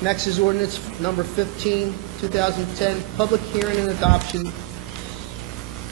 Next is ordinance number 15, 2010, public hearing and adoption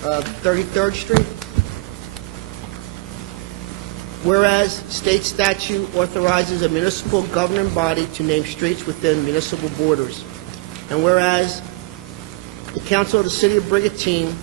of 33rd Street. Whereas state statute authorizes a municipal governing body to name streets within municipal borders, and whereas the council of the city of Brigantine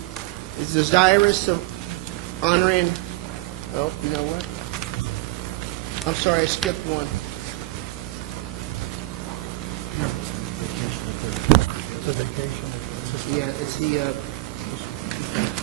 is desirous of honoring, oh, you know what? I'm sorry, I skipped one. Yeah, it's the,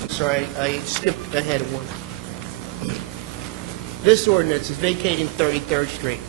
I'm sorry, I skipped ahead of one. This ordinance is vacating 33rd Street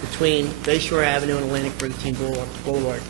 between Bayshore Avenue and Atlantic Brigantine Boulevard.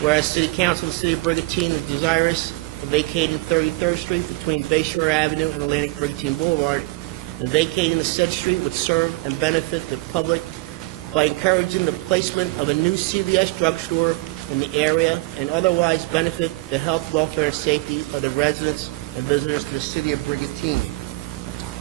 Whereas City Council of the City of Brigantine is desirous of vacating 33rd Street between Bayshore Avenue and Atlantic Brigantine Boulevard, and vacating the said street would serve and benefit the public by encouraging the placement of a new CVS drugstore in the area and otherwise benefit the health, welfare, and safety of the residents and visitors to the City of Brigantine.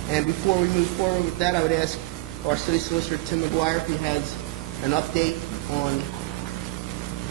And before we move forward with that, I would ask our City Solicitor, Tim McGuire, if he has an update on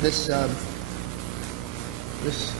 this this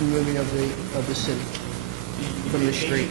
removing of the city from the street.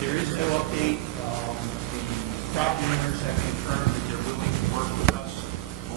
There is no update. The property owners have confirmed that they're willing to work with us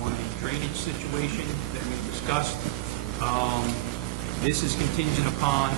on the drainage situation that we discussed. This is contingent upon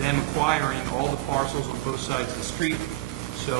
them acquiring all the parcels on both sides of the street. So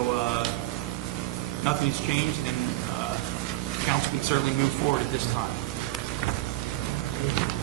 nothing's changed, and council can certainly move forward at this time.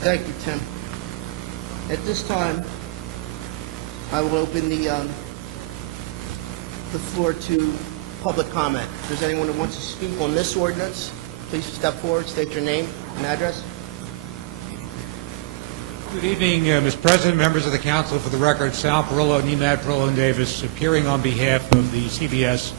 Thank you, Tim. At this time, I will open the floor to public comment. If there's anyone who wants to speak on this ordinance, please step forward, state your name and address. Good evening, Mr. President, members of the council. For the record, Sal Perillo, Nemad Perillo and Davis, appearing on behalf of the CVS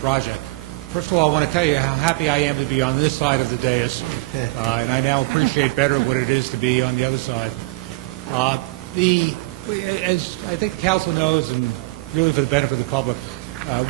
project. First of all, I want to tell you how happy I am to be on this side of the dais, and I now appreciate better what it is to be on the other side. As I think the council knows, and really for the benefit of the public,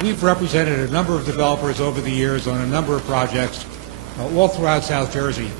we've represented a number of developers over the years on a number of projects all throughout South Jersey.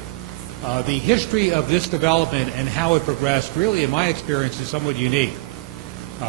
The history of this development and how it progressed, really, in my experience, is somewhat unique.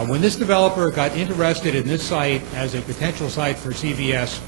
When this developer got interested in this site as a potential site for CVS,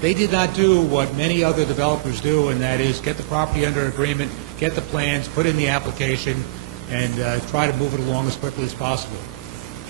they did not do what many other developers do, and that is get the property under agreement, get the plans, put in the application, and try to move it along as quickly as possible.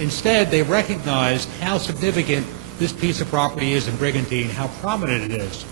Instead, they recognized how significant this piece of property is in Brigantine, how prominent it is,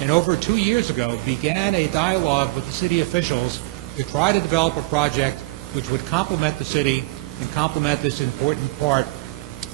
and over 2 years ago began a dialogue with the city officials to try to develop a project which would complement the city and complement this important part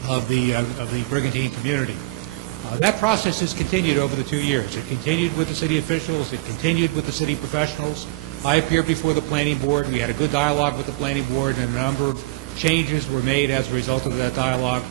of the Brigantine community. That process has continued over the 2 years. It continued with the city officials. It continued with the city professionals. I appeared before the planning board. We had a good dialogue with the planning board, and a number of changes were made as a result of that dialogue.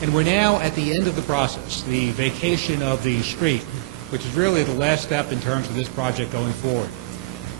And we're now at the end of the process, the vacation of the street, which is really the last step in terms of this project going forward.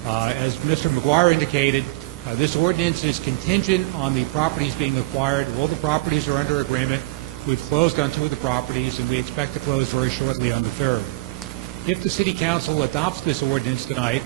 As Mr. McGuire indicated, this ordinance is contingent on the properties being acquired. All the properties are under agreement. We've closed on 2 of the properties, and we expect to close very shortly on the 3rd. If the City Council adopts this ordinance tonight,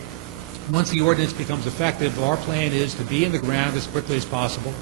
once the ordinance becomes effective, our plan is to be in the ground as quickly as possible.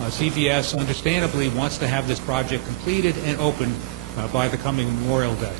CVS, understandably, wants to have this project completed and open by the coming Memorial Day.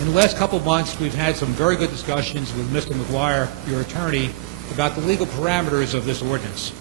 In the last couple of months, we've had some very good discussions with Mr. McGuire, your attorney, about the legal parameters of this ordinance.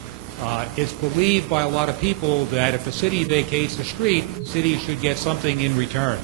It's believed by a lot of people that if the city vacates the street, the city should get something in return.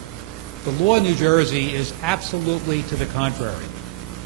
The law in New Jersey is absolutely to the contrary.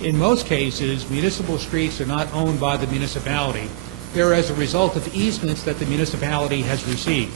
In most cases, municipal streets are not owned by the municipality. They're as a result of easements that the municipality has received.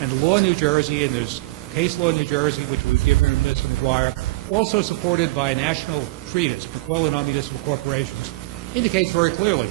And the law in New Jersey, and there's case law in New Jersey, which we've given to Mr. McGuire, also supported by a national treatise, McClellan on Municipal Corporations, indicates very clearly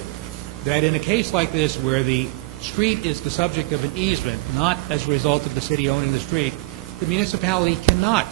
that in a case like this, where the street is the subject of an easement, not as a result of the city owning the street, the municipality cannot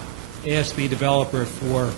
ask the developer for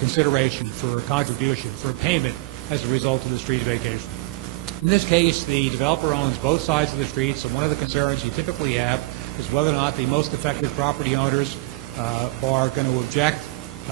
consideration, for a contribution, for a payment as a result of the street vacation. In this case, the developer owns both sides of the street, so one of the concerns you typically have is whether or not the most affected property owners are going to object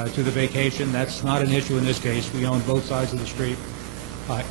to the vacation. That's not an issue in this case. We own both sides of the street.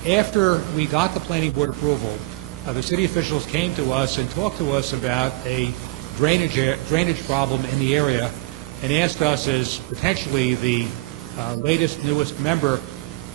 After we got the planning board approval, the city officials came to us and talked to us about a drainage problem in the area and asked us, as potentially the latest, newest member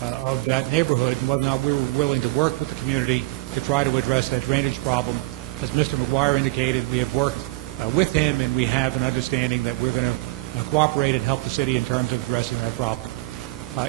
of that neighborhood, whether or not we were willing to work with the community to try to address that drainage problem. As Mr. McGuire indicated, we have worked with him, and we have an understanding that we're going to cooperate and help the city in terms of addressing that problem.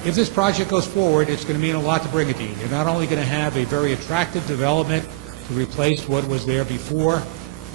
If this project goes forward, it's going to mean a lot to Brigantine. You're not only going to have a very attractive development to replace what was there before,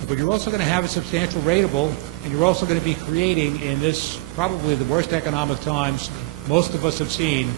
but you're also going to have a substantial rateable, and you're also going to be creating, in this probably the worst economic times most of us have seen,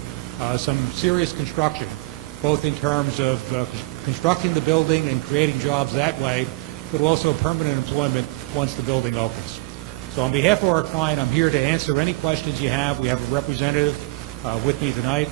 some serious construction, both in terms of constructing the building and creating jobs that way, but also permanent employment once the building opens. So on behalf of our client, I'm here to answer any questions you have. We have a representative with me tonight.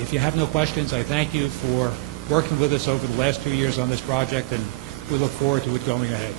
If you have no questions, I thank you for working with us over the last 2 years on this project, and we look forward to it going ahead.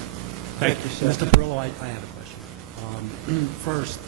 Thank you, sir. Mr. Perillo, I have a question. First,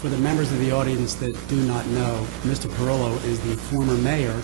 for the members of the audience that do not know, Mr. Perillo is the former mayor,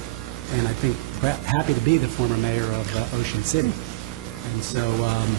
and I think happy to be the former mayor of Ocean City. And so...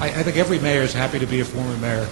I think every mayor is happy to be a former mayor.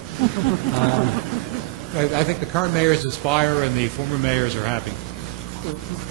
I think the current mayors aspire, and the former mayors are happy.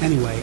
Anyway,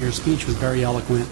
your speech was very eloquent.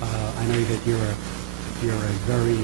I know that you're a very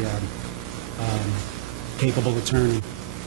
capable attorney,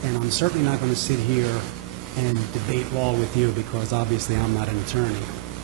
and I'm certainly not going to sit here and debate law with you because obviously I'm not an attorney.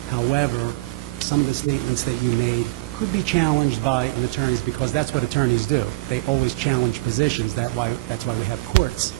However, some of the statements that you made could be challenged by an attorney because that's what attorneys do. They always challenge positions. That's why we have courts.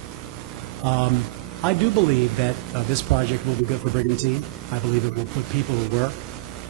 I do believe that this project will be good for Brigantine. I believe it will put people to work,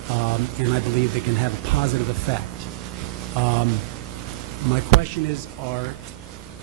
and I believe it can have a positive effect. My question is,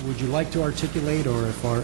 would you like to articulate, or if our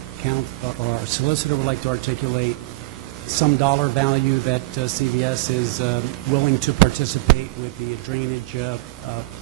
solicitor would like to articulate, some dollar value that CVS is willing to participate with the drainage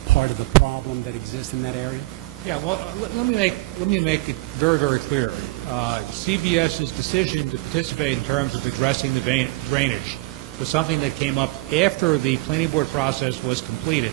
part of the problem that exists in that area? Yeah, well, let me make it very, very clear. CVS's decision to participate in terms of addressing the drainage was something that came up after the planning board process was completed,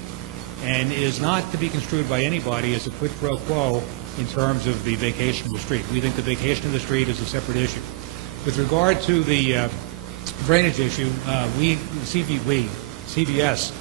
and is not to be construed by anybody as a quid pro quo in terms of the vacation of the street. We think the vacation of the street is a separate issue. With regard to the drainage issue, CVS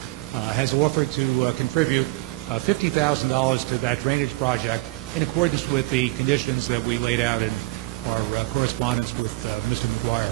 has offered to contribute $50,000 to that drainage project in accordance with the conditions that we laid out in our correspondence with Mr. McGuire.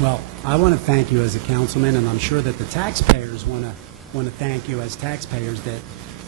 Well, I want to thank you as a councilman, and I'm sure that the taxpayers want to thank you as taxpayers that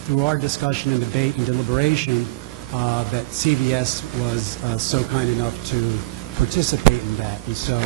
through our discussion and debate and deliberation that CVS was so kind enough to participate in that. And so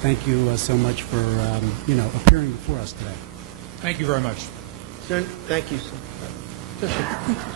thank you so much for, appearing before us today. Thank you very much. Sir, thank you, sir.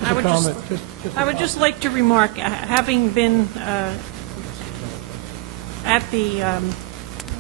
I would just like to remark, having been at the,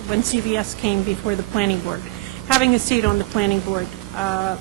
when CVS came before the planning board, having a seat on the planning board, of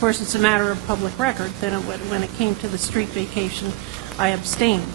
course, it's a matter of public record, that when it came to the street vacation, I abstained.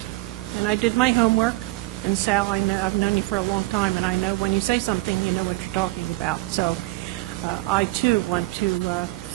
And I did my homework, and Sal, I've known you for a long time, and I know when you say something, you know what you're talking about. So I, too, want to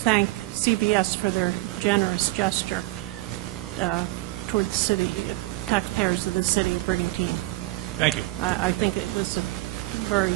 thank CVS for their generous gesture toward the city, taxpayers of the city of Brigantine. Thank you. I think it was a very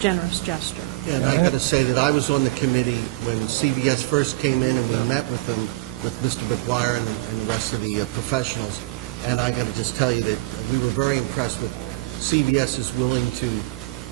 generous gesture. Yeah, and I got to say that I was on the committee when CVS first came in, and we met with them, with Mr. McGuire and the rest of the professionals. And I got to just tell you that we were very impressed with CVS is willing to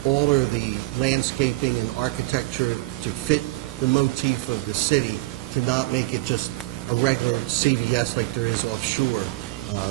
alter the landscaping and architecture to fit the motif of the city, to not make it just a regular CVS like there is offshore.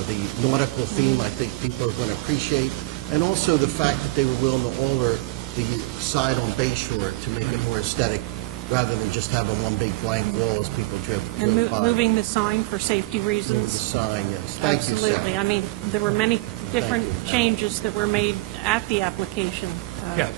The nautical theme, I think people are going to appreciate, and also the fact that they were willing to alter the side on Bayshore to make it more aesthetic, rather than just having one big blank wall as people drove And by. moving the sign for safety Move the reasons. sign, yes. Thank you, Absolutely. Sal. I mean, there were many different changes that were made at the application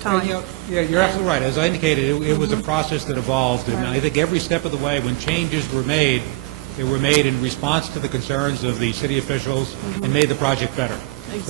time. Yeah, you're absolutely right. As I indicated, it was a process that evolved, and I think every step of the way, when changes were made, they were made in response to the concerns of the city officials and made the project better.